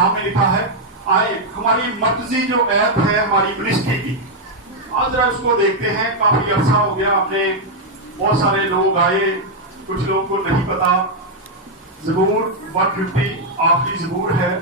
کلام میں لکھا ہے آئے ہماری مرکزی جو ایپ ہے ہماری منسٹری کی، آج ذرا اس کو دیکھتے ہیں. کافی عرصہ ہو گیا، ہم نے بہت سارے لوگ آئے، کچھ لوگوں کو نہیں پتا. زبور 150 آخری زبور ہے.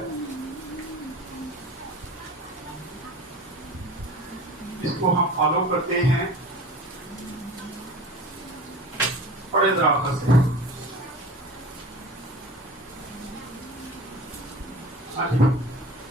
اس کو ہم فالو کرتے ہیں. پڑھے ذرا آخر سے.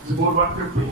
زبور 150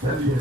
چلیے.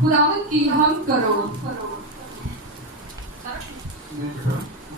خداوند کی حمد کرو.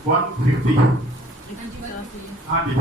150 ہاں جی.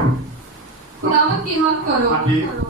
خداوند کی حمد کرو.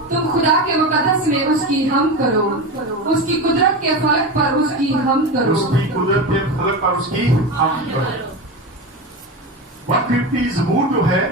تم خدا کے مقدس میں اس کی حمد کرو. اس کی قدرت کے فلک پر اس کی حمد کرو. اس کی قدرت کے فلک پر اس کی حمد کرو. 150 زبور جو ہے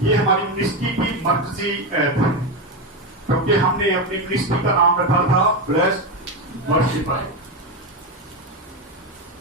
یہ ہماری منسٹری کی مرکزی ایپ ہے، کیونکہ ہم نے اپنی منسٹری کا نام رکھا تھا بلیسڈ ورشپر،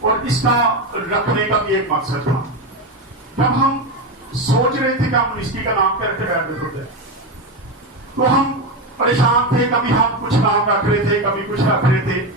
اور اس کا رکھنے کا بھی ایک مقصد تھا. جب ہم سوچ رہے تھے کہ ہم منسٹری کا نام کیا رکھے بیٹھے ہوتے تو ہم پریشان تھے. کبھی ہم کچھ نام رکھ رہے تھے، کبھی کچھ رکھ رہے تھے.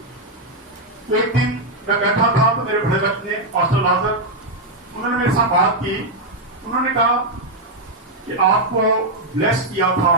تو ایک دن میں بیٹھا تھا تو میرے بڑے بچے نے پاسٹر لازر انہوں نے میرے ساتھ بات کی. انہوں نے کہا کہ آپ کو بلیس کیا تھا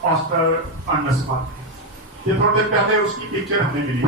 پاسٹر انسمت. یہ تھوڑے دن پہلے اس کی پکچر ہمیں ملی،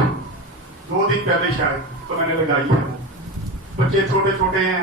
2 دن پہلے شاید، تو میں نے لگائی ہے. وہ بچے چھوٹے چھوٹے ہیں،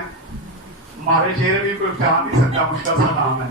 ہمارے چہرے بھی کوئی خیال نہیں سکتا، مشکل سا نام ہے،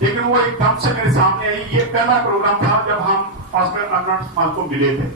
لیکن وہ ایک دم سے میرے سامنے آئی. یہ پہلا پروگرام تھا جب ہم پاسٹر انسمت کو ملے تھے.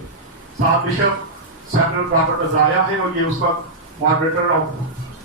ساتھ بشپ سیموئل رابرٹ ازایا ہیں، اور یہ اس وقت moderator of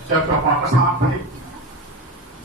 church of Pakistan تھے.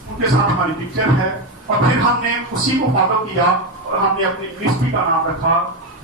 ان کے ساتھ ہماری پکچر ہے. اور پھر ہم نے اسی کو فالو کیا اور ہم نے اپنی منسٹری کا نام رکھا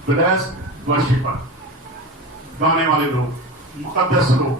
بلیسڈ ورشپر. گانے والے لوگ، مقدس لوگ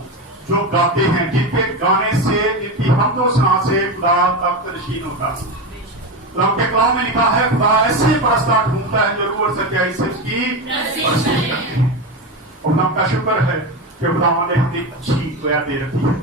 جو گاتے ہیں، جن کے گانے سے، جن کی حمد و ثنا سے خدا تخت نشین ہوتا ہے. قرآن کے کلام میں لکھا ہے خدا ایسے پرستار ڈھونڈتا ہے جو روح اور سچائی سے اس کی پرستش کرتے ہیں. اور ہم کا شکر ہے کہ خدا نے ہمیں اچھی دعا دے رکھی ہے.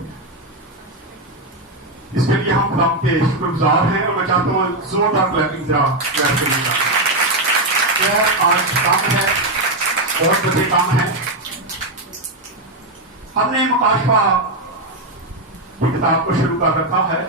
اس کے لیے ہم خدا کے شکر گزار ہیں. اور میں چاہتا ہوں زوردار کلیپنگ ذرا کریے گا. آج کام ہے، بہت بڑے کام ہے. ہم نے مکاشفہ کی کتاب کو شروع کر رکھا ہے.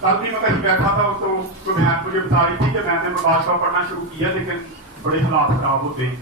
کل بھی میں کہیں بیٹھا تھا تو بہن مجھے بتا رہی تھی کہ میں نے مکاشفہ پڑھنا شروع کیا لیکن بڑے حالات خراب ہوتے ہیں،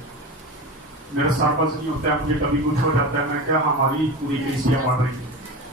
میرا سر بز نہیں ہوتا ہے، مجھے کبھی کچھ ہو جاتا ہے. میں کیا ہماری پوری کلیسیا پڑھ رہی ہے.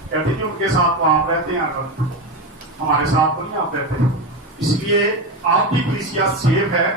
کہتے ہیں ان کے ساتھ تو آپ رہتے ہیں، ہمارے ساتھ تو نہیں آپ رہتے. اس لیے آپ کی کلیسیا سیف ہے،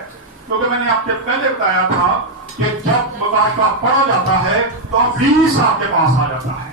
کیونکہ میں نے آپ سے پہلے بتایا تھا کہ جب مکاشفہ پڑھا جاتا ہے تو ابلیس آپ کے پاس آ جاتا ہے،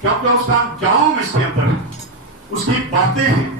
کیونکہ اس کا انجام اس کے اندر ہے، اس کی باتیں ہیں،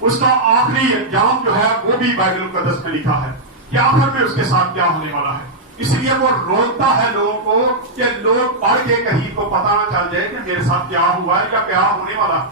اس کا آخری انجام جو ہے وہ بھی بائبل مقدس میں لکھا ہے کہ آخر میں اس کے ساتھ کیا ہونے والا ہے. اس لیے وہ روکتا ہے لوگوں کو کہ لوگ پڑھ کے کہیں کو پتہ نہ چل جائے کہ میرے ساتھ کیا ہوا ہے یا کیا ہونے والا ہے.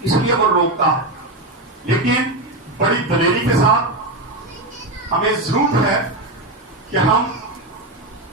اس لیے وہ روکتا ہے. لیکن بڑی دلیری کے ساتھ ہمیں ضرورت ہے کہ ہم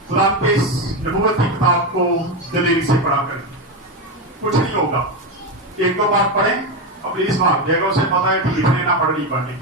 قرآن کے اس نبوت کی کتاب کو دلیری سے پڑھا کریں. کچھ نہیں ہوگا، 1-2 بار پڑھیں اپنی اس بات جگہ سے پتا ہے کہ لکھنے نہ پڑھنی پڑھنے،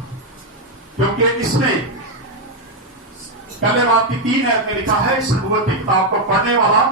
کیونکہ اس میں پہلے بات کی 3 آیت میں لکھا ہے اس نبوت کی کتاب کو پڑھنے والا،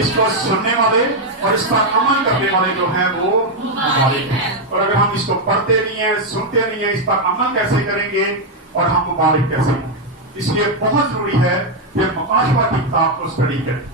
اس کو سننے والے اور اس پر عمل کرنے والے جو ہیں وہ مبارک ہیں. اور اگر ہم اس کو پڑھتے نہیں ہیں، سنتے نہیں ہیں، اس پر عمل کیسے کریں گے اور ہم مبارک کیسے ہیں؟ اس لیے بہت ضروری ہے کہ مکاشفہ کی کتاب کو اسٹڈی کریں.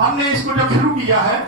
ہم نے اس کو جب شروع کیا ہے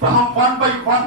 تو ہم 1 by 1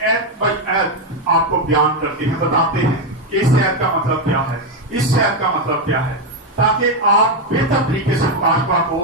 ایت بائی ایت آپ کو بیان کرتے ہیں، بتاتے ہیں کہ اس ایت کا مطلب کیا ہے، اس ایت کا مطلب کیا ہے، تاکہ آپ بہتر طریقے سے مکاشفہ کو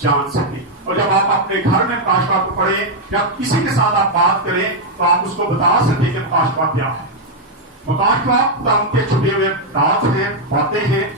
جان سکیں. اور جب آپ اپنے گھر میں مکاشفہ کو پڑھیں، جب کسی کے ساتھ آپ بات کریں تو آپ اس کو بتا سکیں کہ مکاشفہ کیا ہے. مکاشفہ قرآن کے چھپے ہوئے رات ہیں، باتیں ہیں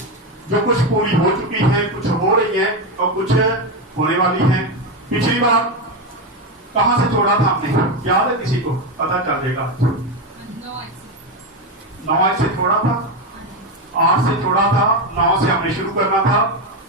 جو کچھ پوری ہو چکی ہیں، کچھ ہو رہی ہیں اور کچھ ہونے والی ہیں. پچھلی بار کہاں سے چھوڑا تھا ہم نے، یاد ہے کسی کو؟ پتا چل جائے گا. 9 سے چھوڑا تھا، 8 سے چھوڑا تھا، 9 سے ہم نے شروع کرنا تھا.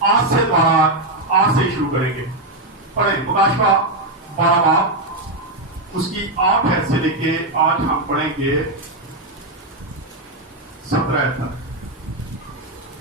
آج سے دوبارہ 8 سے شروع کریں گے. پڑھیں مکاشفہ 12 باب اس کی 8 سے لے کے آج ہم پڑھیں گے 17 تک.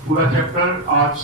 پورا چیپٹر آج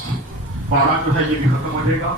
12 جو ہے یہ بھی ختم ہو جائے گا.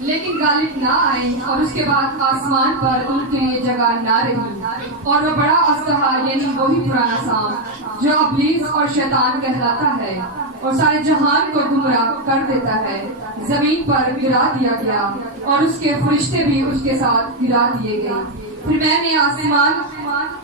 لیکن غالب نہ آئے اور اس کے بعد آسمان پر ان کے لیے جگہ نہ رہی، اور وہ بڑا اژدہا یعنی وہی پرانا سانپ جو ابلیس اور شیطان کہلاتا ہے اور سارے جہان کو گمراہ کر دیتا ہے، زمین پر گرا دیا گیا اور اس کے فرشتے بھی اس کے ساتھ گرا دیے گئے. پھر میں نے آسمان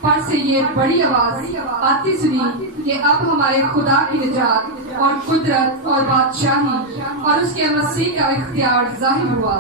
پر سے یہ بڑی آواز آتی سنی کہ اب ہمارے خدا کی نجات اور قدرت اور بادشاہی اور اس کے مسیح کا اختیار ظاہر ہوا،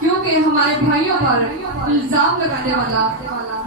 کیونکہ ہمارے بھائیوں پر الزام لگانے والا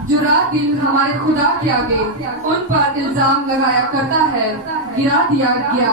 جو رات دن ہمارے خدا کے آگے ان پر الزام لگایا کرتا ہے گرا دیا گیا،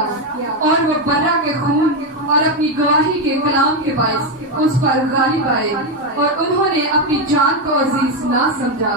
اور وہ برا کے خون اور اپنی گواہی کے کلام کے باعث اس پر غالب آئے، اور انہوں نے اپنی جان کو عزیز نہ سمجھا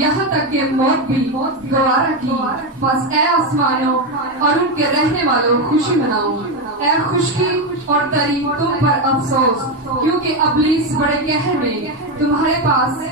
یہاں تک کہ موت بھی گوارا کی. بس اے آسمانوں اور ان کے رہنے والوں خوشی مناؤ، اے خشکی اور تری تم پر افسوس، کیونکہ ابلیس بڑے قہر میں تمہارے پاس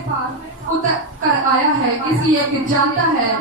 اتر کر آیا ہے، اس لیے کہ جانتا ہے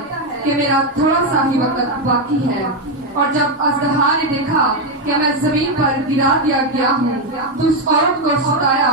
کہ میرا تھوڑا سا ہی وقت باقی ہے. اور جب اژدہا نے دیکھا کہ میں زمین پر گرا دیا گیا ہوں تو اس عورت کو ستایا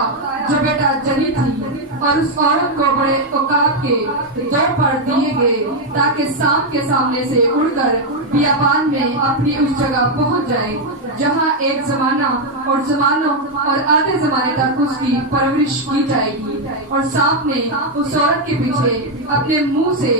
جو بیٹا جنی تھی، اور اس عورت کو بڑے عقاب کے دو پر دیے گئے تاکہ سانپ کے سامنے سے اڑ کر بیابان میں اپنی اس جگہ پہنچ جائے جہاں ایک زمانہ اور زمانوں اور آدھے زمانے تک اس کی پرورش کی جائے گی. اور سانپ نے اس عورت کے پیچھے اپنے منہ سے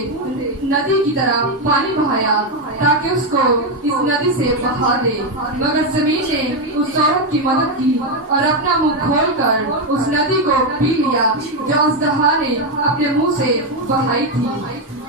ندی کی طرح پانی بہایا تاکہ اس کو اس ندی سے بہا دے، مگر زمین نے اس عورت کی مدد کی اور اپنا منہ کھول کر اس ندی کو پی لیا جو اژدہا نے اپنے منہ سے بہائی تھی.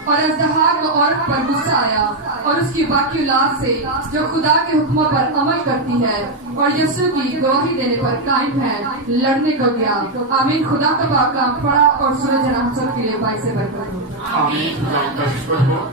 اور اژدہا کو عورت پر غصہ آیا اور اس کی باقی اولاد سے جو خدا کے حکموں پر عمل کرتی ہے اور یسوع کی گواہی دینے پر قائم ہے لڑنے کو گیا. آمین. خدا کا پاک کلام پڑھا اور سنے جناب ہم سب کے لیے باعث برکت ہو. آمین. خدا کا شکر ہو.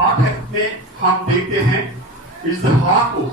آخر میں ہم دیکھتے ہیں اژدہا کو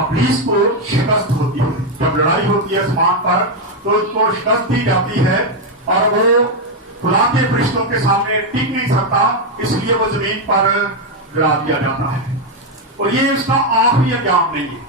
ابلیس کو شکست ہوتی ہے. جب لڑائی ہوتی ہے آسمان پر تو اس کو شکست دی جاتی ہے اور وہ خدا کے فرشتوں کے سامنے ٹک نہیں سکتا، اس لیے وہ زمین پر گرا دیا جاتا ہے. اور یہ اس کا آخری انجام نہیں ہے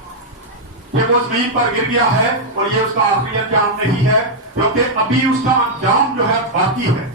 کہ وہ زمین پر گر گیا ہے، اور یہ اس کا آخری انجام نہیں ہے، کیونکہ ابھی اس کا انجام جو ہے باقی ہے.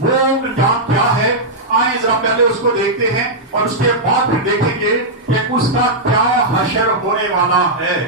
وہ انجام کیا ہے؟ آئیں ذرا پہلے اس کو دیکھتے ہیں اور اس کے بعد پھر دیکھیں گے کہ اس کا کیا حشر ہونے والا ہے.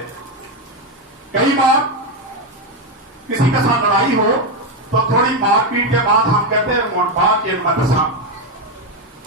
کئی بار کسی کے ساتھ لڑائی ہو تو تھوڑی مار پیٹ کے بعد ہم کہتے ہیں مون بات کے متسام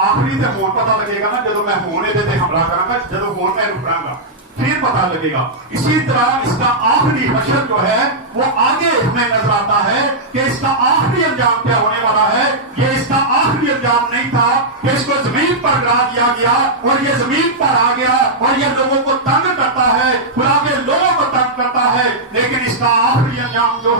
آخری تے مون پتہ لگے گا نا جدو میں ہونے دے حملہ کروں گا، جدو ہون میں رکاں گا پھر پتہ لگے گا. اسی طرح اس کا آخری حشر جو ہے وہ آگے ہمیں نظر آتا ہے کہ اس کا آخری انجام کیا ہونے والا ہے. یہ اس کا آخری انجام نہیں تھا کہ اس کو زمین پر گرا دیا گیا اور یہ زمین پر آ گیا اور یہ لوگوں کو تنگ کرتا ہے، خدا کے لوگوں کو تنگ کرتا ہے، لیکن اس کا آخری انجام جو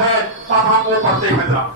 ہے اب ہم وہ پڑھتے ہیں. ذرا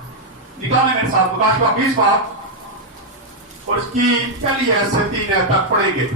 نکالیں میرے ساتھ مکاشفہ 20 باب اور اس کی پہلی سے 3 تک پڑھیں گے.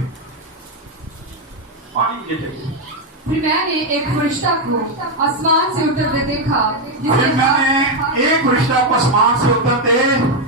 پھر میں نے ایک فرشتہ کو آسمان سے اترتے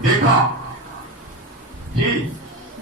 دیکھا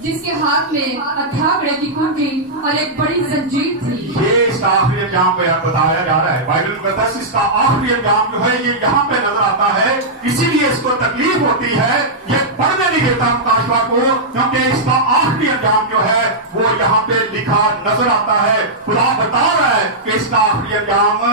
جس کے ہاتھ میں اتھاگڑے کی کنجی اور ایک بڑی زنجیر تھی. یہ اس کا آخری انجام بتایا جا رہا ہے. بائبل میں کہتا ہے اس کا آخری انجام جو ہے یہ یہاں پہ نظر آتا ہے، اسی لیے اس کو تکلیف ہوتی ہے. یہ پڑھنے نہیں دیتا مکاشفہ کو کیونکہ اس کا آخری انجام جو ہے وہ یہاں پہ لکھا نظر آتا ہے. خدا بتا رہا ہے کہ اس کا آخری انجام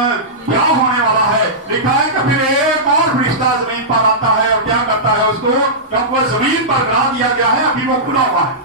کیا ہونے والا ہے. لکھا ہے کہ پھر ایک اور فرشتہ زمین پر آتا ہے اور کیا کرتا ہے اس کو، جب وہ زمین پر گرا دیا گیا ہے ابھی وہ کھلا ہوا ہے.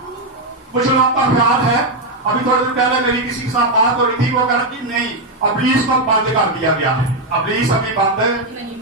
کچھ لوگوں کا خیال ہے ابھی تھوڑے دن پہلے میری کسی کے ساتھ بات ہو رہی تھی، وہ کہہ رہا کہ نہیں ابلیس کو بند کر دیا گیا ہے. ابلیس ابھی بند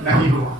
نہیں ہوا،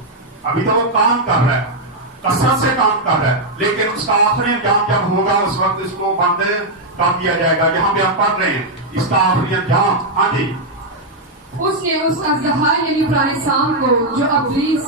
ابھی تو وہ کام کر رہا ہے، کثرت سے کام کر رہا ہے، لیکن اس کا آخری انجام جب ہوگا اس وقت اس کو بند کر دیا جائے گا. یہاں پہ ہم پڑھ رہے ہیں اس کا آخری انجام. ہاں جی. اس نے اس اژدہا یعنی پرانے سانپ کو جو ابلیس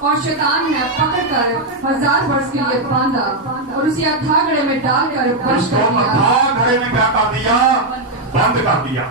اور شیطان ہے پکڑ کر 1000 برس کے لیے باندھا اور اسے اتھاگڑے میں ڈال کر بند کر دیا. اتھاگڑے میں کیا کر دیا؟ بند کر دیا.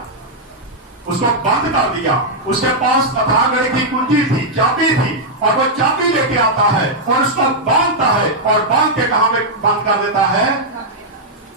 اس کو بند کر دیا. اس کے پاس اتھاگڑھ کی کنجی تھی, چابی تھی, اور وہ چابی لے کے آتا ہے اور اس کو باندھتا ہے, اور باندھ کے کہاں میں بند کر دیتا ہے؟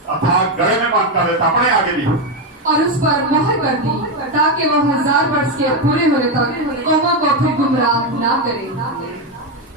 اتھاگڑھ میں بند کر دیتا. پڑھیں آگے بھی. اور اس پر مہر کر دی تاکہ وہ 1000 برس کے پورے ہونے تک قوموں کو پھر گمراہ نہ کرے.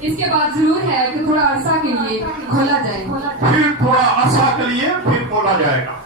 اس کے بعد ضرور ہے کہ تھوڑا عرصہ کے لیے کھولا جائے. پھر تھوڑا عرصہ کے لیے پھر کھولا جائے گا.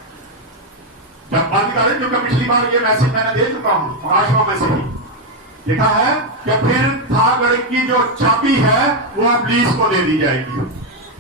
جب بند کریں, کیونکہ پچھلی بار یہ میسج میں نے دے چکا ہوں, آشوا میں سے بھی لکھا ہے کہ پھر اتھاگڑھ کی جو چابی ہے وہ ابلیس کو دے دی جائے گی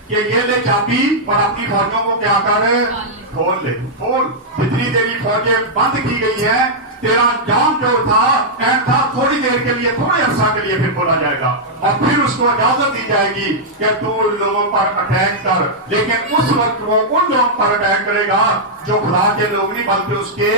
کہ یہ لے چابی اور اپنی فوجوں کو کیا کر کھول لے. کھول. جتنی دیری فوجیں بند کی گئی ہیں, تیرا انجام جو تھا تھوڑی دیر کے لیے, تھوڑے عرصہ کے لیے پھر کھولا جائے گا, اور پھر اس کو اجازت دی جائے گی کہ تو ان لوگوں پر اٹیک کر. لیکن اس وقت وہ ان لوگوں پر اٹیک کرے گا جو خدا کے لوگ نہیں بلکہ اس کے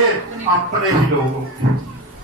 اپنے ہی لوگ ہوں گے,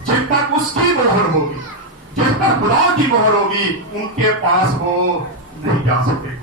جن پر اس کی مہر ہوگی, جن پر خدا کی مہر ہوگی, ان کے پاس وہ نہیں جا سکے.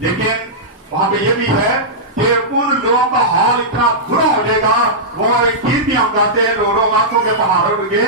لیکن وہاں پہ یہ بھی ہے کہ ان لوگوں کا حال اتنا برا ہو جائے گا, وہ ایک گیت بھی ہم گاتے ہیں, رو رو آنکھوں کے پہاڑوں کے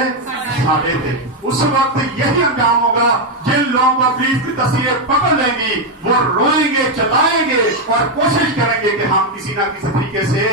ساڑے تھے. اس وقت یہی انجام ہوگا. جن لوگوں کو ابلیس کی تصویریں پکڑ لیں گی وہ روئیں گے, چلائیں گے اور کوشش کریں گے کہ ہم کسی نہ کسی طریقے سے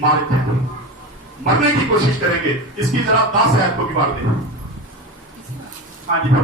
مارے جائیں, مرنے کی کوشش کریں گے. اس کی ذرا 10 آیت کو بھی پڑھ دیں. ہاں جی.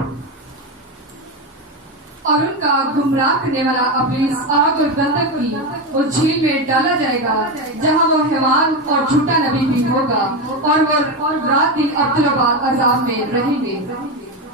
اور ان کا گمراہ کرنے والا ابلیس آگ اور گندک کی اس جھیل میں ڈالا جائے گا جہاں وہ حیوان اور جھوٹا نبی بھی ہوگا, اور وہ رات دن ابدالآباد عذاب میں رہیں گے.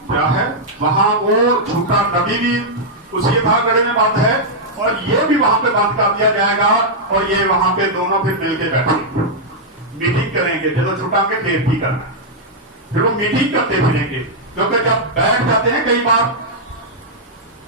کیا ہے وہاں؟ وہ جھوٹا نبی بھی اسی اتھاگڑھ میں بند ہے, اور یہ بھی وہاں پہ بند کر دیا جائے گا, اور یہ وہاں پہ دونوں پھر مل کے بیٹھیں گے, میٹنگ کریں گے. جب چھوٹا کے پھر بھی کرنا ہے, پھر وہ میٹنگ کرتے پھریں گے. کیونکہ جب بیٹھ جاتے ہیں, کئی بار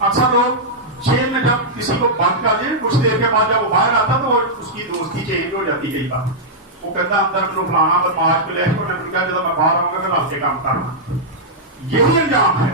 اکثر لوگ جیل میں جب کسی کو بند کر دیں, کچھ دیر کے بعد جب وہ باہر آتا تو اس کی دوستی چینج ہو جاتی. کئی بار وہ کہتا ہے اندر میں فلانا بدماش کو لے کے جب میں باہر آؤں گا پھر آپ کے کام کرنا. یہی انجام ہے,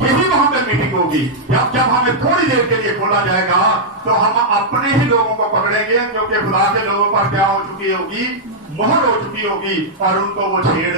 یہی وہاں پہ میٹنگ ہوگی. جب ہمیں تھوڑی دیر کے لیے کھولا جائے گا تو ہم اپنے ہی لوگوں کو پکڑیں گے, کیونکہ خدا کے لوگوں پر کیا ہو چکی ہوگی؟ مہر ہو چکی ہوگی, اور ان کو وہ چھیڑ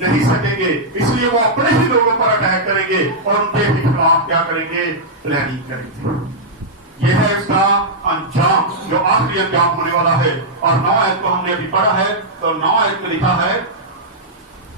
نہیں سکیں گے. اس لیے وہ اپنے ہی لوگوں پر اٹیک کریں گے اور ان کے خلاف کیا کریں گے؟ پلاننگ کریں گے. یہ ہے اس کا انجام, جو آخری انجام ہونے والا ہے. اور 9 آیت کو ہم نے ابھی پڑھا ہے, تو 9 آیت میں لکھا ہے,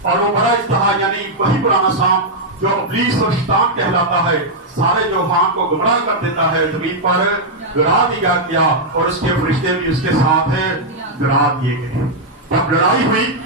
اور وہ بڑا اجتہاد یعنی وہی پرانا سام جو ابلیس اور شیطان کہلاتا ہے, سارے جوہان کو گمراہ کر دیتا ہے, زمین پر گرا دیا گیا, اور اس کے فرشتے بھی اس کے ساتھ گرا دیے گئے. جب لڑائی ہوئی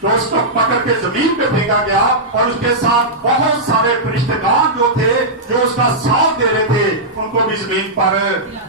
تو اس کو پکڑ کے زمین پہ پھینکا گیا, اور اس کے ساتھ بہت سارے فرشتگان جو تھے جو اس کا ساتھ دے رہے تھے, ان کو بھی زمین پر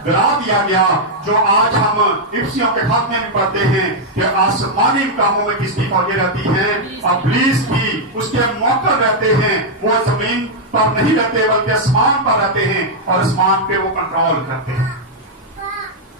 گرا دیا گیا. جو آج ہم افسیوں کے خاتمے میں پڑھتے ہیں کہ آسمانی مقاموں میں کس کی فوجیں رہتی ہیں؟ ابلیس کی. اس کے موقع رہتے ہیں, وہ زمین پر نہیں رہتے بلکہ آسمان پر رہتے ہیں, اور آسمان پہ وہ کنٹرول کرتے ہیں,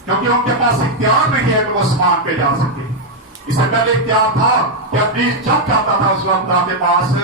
کیونکہ ان کے پاس اختیار نہیں ہے کہ وہ آسمان پہ جا سکے. اس سے پہلے اختیار تھا کہ ابلیس جب چاہتا تھا اس وقت خدا کے پاس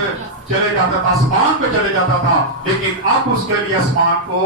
چلے جاتا تھا, آسمان پہ چلے جاتا تھا. لیکن اب اس کے لیے آسمان کو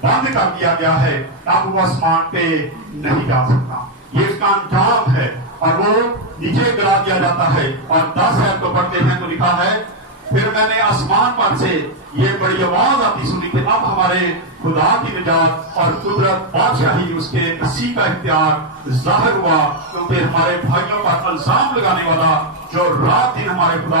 بند کر دیا گیا ہے, اب وہ آسمان پہ نہیں جا سکتا. یہ اس کا انجام ہے, اور وہ نیچے گرا دیا جاتا ہے. اور 10 آیت کو پڑھتے ہیں تو لکھا ہے, پھر میں نے آسمان پر سے یہ بڑی آواز آتی سنی کہ اب ہمارے خدا کی نجات اور قدرت بادشاہی اس کے مسیح کا اختیار ظاہر ہوا, کیونکہ ہمارے بھائیوں پر الزام لگانے والا جو رات دن ہمارے خدا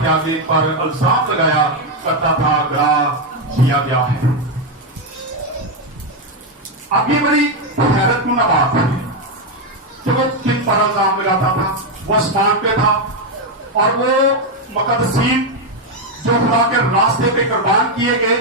کے آگے پر الزام لگایا کرتا تھا, گرا دیا گیا ہے. اب یہ بڑی حیرت کن بات ہے کہ وہ کن پر الزام لگاتا تھا؟ وہ آسمان پہ تھا, اور وہ مقدسین جو خدا کے راستے پہ قربان کیے گئے,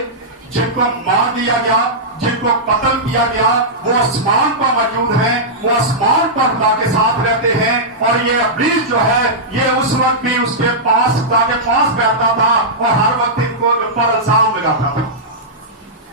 جن کو مار دیا گیا, جن کو قتل کیا گیا, وہ آسمان پر موجود ہیں, وہ آسمان پر خدا کے ساتھ رہتے ہیں. اور یہ ابلیس جو ہے یہ اس وقت بھی اس کے پاس خدا کے پاس بیٹھتا تھا, اور ہر وقت ان کو پر الزام لگاتا تھا.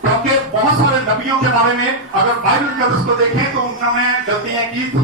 کیونکہ بہت سارے نبیوں کے بارے میں اگر بائبل مقدس کو دیکھیں تو انہوں نے غلطیاں کی تھی,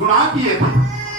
گناہ کیے تھے,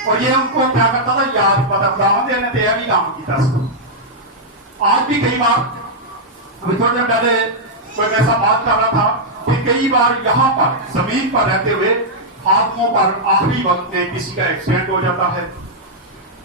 اور یہ ان کو کیا کرتا تھا؟ یاد پتا خداوند نے تیرا بھی کام کیا تھا. آج بھی کئی بار, ابھی تھوڑے دن پہلے کوئی ایسا بات کر رہا تھا کہ کئی بار یہاں پر زمین پر رہتے ہوئے خاتموں پر آخری وقت میں کسی کا ایکسیڈنٹ ہو جاتا ہے,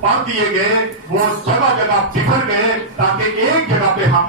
پڑھ دیے گئے، وہ جگہ جگہ بکھر گئے تاکہ ایک جگہ پہ ہم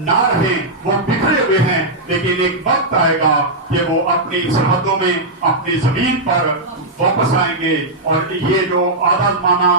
نہ رہیں. وہ بکھرے ہوئے ہیں، لیکن ایک وقت آئے گا کہ وہ اپنی سرحدوں میں اپنی زمین پر واپس آئیں گے. اور یہ جو آدھا زمانہ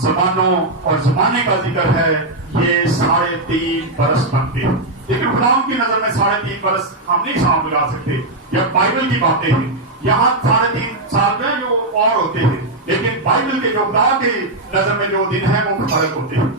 زمانوں اور زمانے کا ذکر ہے، یہ 3.5 برس بنتے ہیں. لیکن خدا کی نظر میں 3.5 برس ہم نہیں حساب لگا سکتے. یہ بائبل کی باتیں ہیں. یہاں 3.5 سال میں جو اور ہوتے ہیں، لیکن بائبل کے جو خدا کی نظر میں جو دن ہیں وہ فرق ہوتے ہیں.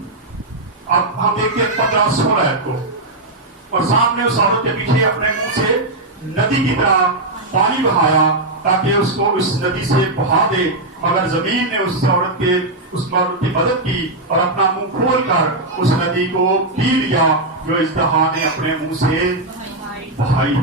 اب ہم دیکھتے ہیں 15-16 آیت کو، اور سامنے اس عورت کے پیچھے اپنے منہ سے ندی کی طرح پانی بہایا تاکہ اس کو اس ندی سے بہا دے. مگر زمین نے اس عورت کی مدد کی اور اپنا منہ کھول کر اس ندی کو پی لیا جو اژدہا نے اپنے منہ سے بہائی.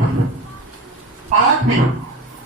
آج بھی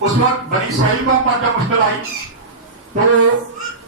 اس وقت بنی اسرائیل کو پر جب مشکل آئی تو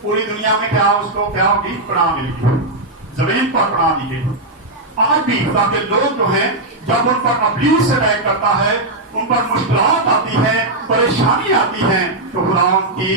پوری دنیا میں اس کو کیا ہوگی؟ پناہ مل گئی، زمین پر پناہ دی گئی. آج بھی خدا کے لوگ جو ہیں، جب ان پر ابلیس سے اٹیک کرتا ہے، ان پر مشکلات آتی ہیں، پریشانی آتی ہیں، تو خدا ان کی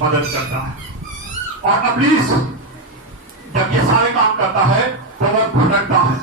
مدد کرتا ہے. اور ابلیس جب یہ سارے کام کرتا ہے تو وہ بھٹکتا ہے،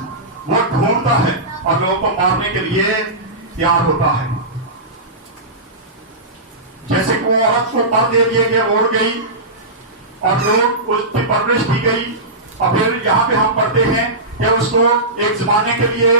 وہ ڈھونڈتا ہے اور لوگوں کو مارنے کے لیے تیار ہوتا ہے. جیسے کہ وہ عورت کو پر دے دیے گئے، اوڑھ گئی اور لوگ اس کی پرورش دی گئی. اور پھر یہاں پہ ہم پڑھتے ہیں کہ اس کو ایک زمانے کے لیے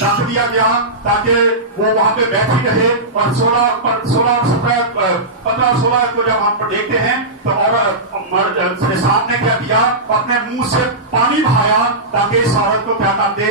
رکھ دیا گیا تاکہ وہ وہاں پہ بیٹھی رہے. اور 15-16 کو جب ہم پر دیکھتے ہیں تو عورت نے کیا کیا؟ اپنے منہ سے پانی بہایا تاکہ اس عورت کو کیا کر دے؟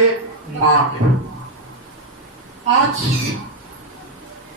مار دے. آج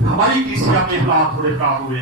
ہماری کلیسیا میں حالات تھوڑے خراب ہوئے.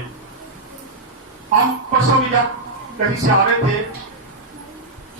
ہم پرسوں بھی جب کہیں سے آ رہے تھے،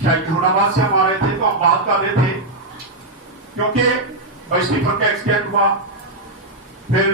شاید جھوڑ آباد سے ہم آ رہے تھے، تو ہم بات کر رہے تھے کیونکہ بھائی اسٹیفن کا ایکسیڈنٹ ہوا، پھر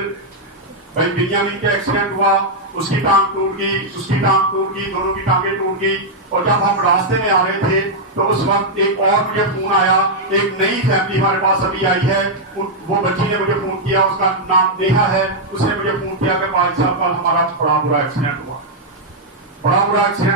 بھائی بنیامین کا ایکسیڈنٹ ہوا، اس کی ٹانگ ٹوٹ گئی، اس کی ٹانگ ٹوٹ گئی، دونوں کی ٹانگیں ٹوٹ گئی. اور جب ہم راستے میں آ رہے تھے تو اس وقت ایک اور مجھے فون آیا، ایک نئی فیملی ہمارے پاس ابھی آئی ہے. وہ بچی نے مجھے فون کیا، اس کا نام نیہا ہے. اس نے مجھے فون کیا کہ بھائی صاحب کل ہمارا بڑا برا ایکسیڈنٹ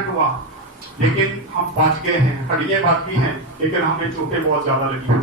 ہوا، لیکن ہم بچ گئے ہیں، ہڈیاں بچ گئی ہیں، لیکن ہمیں چوٹیں بہت زیادہ لگی ہیں.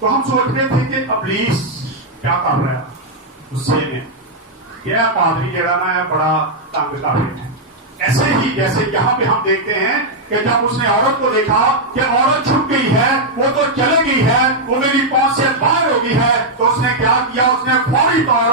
تو ہم سوچ رہے تھے کہ ابلیس کیا کر رہا ہے غصے میں، کیا پادری جڑا نا ہے بڑا تنگ کر رہے ہیں. ایسے ہی جیسے یہاں پہ ہم دیکھتے ہیں کہ جب اس نے عورت کو دیکھا کہ عورت چھپ گئی ہے، وہ تو چلے گئی ہے، وہ میری پہنچ سے باہر ہو گئی ہے، تو اس نے کیا کیا؟ اس نے فوری طور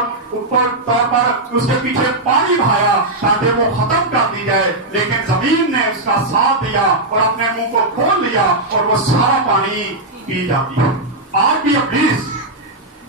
پر اس کے پیچھے پانی بہایا تاکہ وہ ختم کر دی جائے. لیکن زمین نے اس کا ساتھ دیا اور اپنے منہ کو کھول لیا اور وہ سارا پانی پی جاتی ہے. آج بھی ابلیس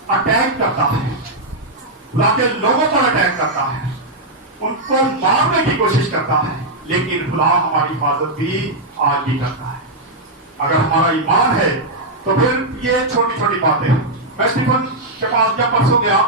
اٹیک کرتا ہے، خدا کے لوگوں پر اٹیک کرتا ہے، ان کو مارنے کی کوشش کرتا ہے، لیکن خدا ہماری حفاظت بھی آج بھی کرتا ہے. اگر ہمارا ایمان ہے تو پھر یہ چھوٹی چھوٹی باتیں. میں اسٹیفن کے پاس جب پرسوں گیا،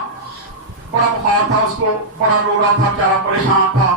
بڑا بخار تھا، اس کو بڑا رو رہا تھا، بیچارہ پریشان تھا.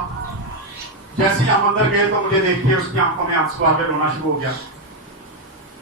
جیسے ہی ہم اندر گئے تو مجھے دیکھ کے اس کی آنکھوں میں آنسو آ کے رونا شروع ہو گیا.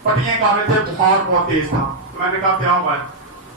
پٹیاں کر رہے تھے، بخار بہت تیز تھا. تو میں نے کہا کیا ہوا ہے؟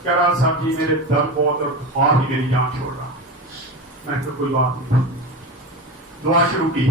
کہہ رہا صاحب جی میرے درد بہت اور بخار ہی میری جان چھوڑ رہا. میں نے کوئی بات نہیں، دعا شروع کی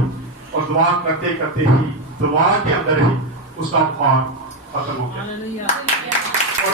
اور دعا کرتے کرتے ہی دعا کے اندر ہی اس کا بخار ختم ہو گیا. اور وہ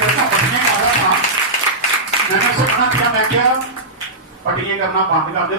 جیسا پٹیاں کر رہا تھا، میں نے اسے منع کیا، میں کیا پٹیاں کرنا بند کر دے،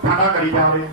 ٹھنڈا کری جا رہے.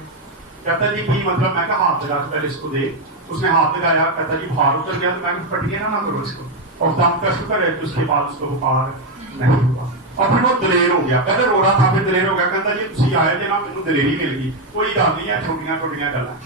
کہتا جی کی مطلب؟ میں کہا ہاتھ لگا کے پہلے اس کو دے. اس نے ہاتھ لگایا، کہتا جی بخار اتر گیا. تو میں نے پٹیاں نہ کرو اس کو، اور دم کا شکر ہے کہ اس کے بعد اس کو بخار نہیں ہوا. اور پھر وہ دلیر ہو گیا. پہلے رو رہا تھا، پھر دلیر ہو گیا. کہتا جی تسی آئے تھے نا، مجھے دلیری مل گئی. کوئی گل نہیں ہے، چھوٹیاں چھوٹیاں گلاں،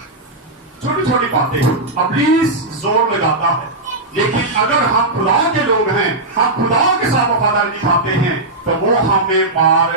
چھوٹی چھوٹی باتیں. ابلیس زور لگاتا ہے، لیکن اگر ہم خدا کے لوگ ہیں، ہم خدا کے ساتھ وفاداری نبھاتے ہیں تو وہ ہمیں مار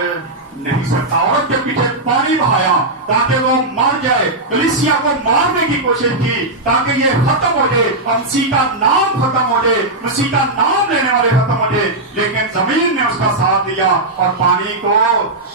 نہیں سکتا. عورت کے پیچھے پانی بہایا تاکہ وہ مر جائے، کلیسیا کو مارنے کی کوشش کی تاکہ یہ ختم ہو جائے، مسیح کا نام ختم ہو جائے، مسیح کا نام لینے والے ختم ہو جائے. لیکن زمین نے اس کا ساتھ دیا اور پانی کو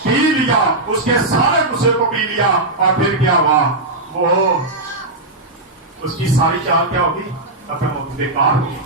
پی لیا، اس کے سارے غصے کو پی لیا. اور پھر کیا ہوا؟ وہ اس کی ساری چال کیا ہوگی؟ ختم ہوگی، بیکار ہوگی.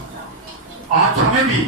آج ہمیں بھی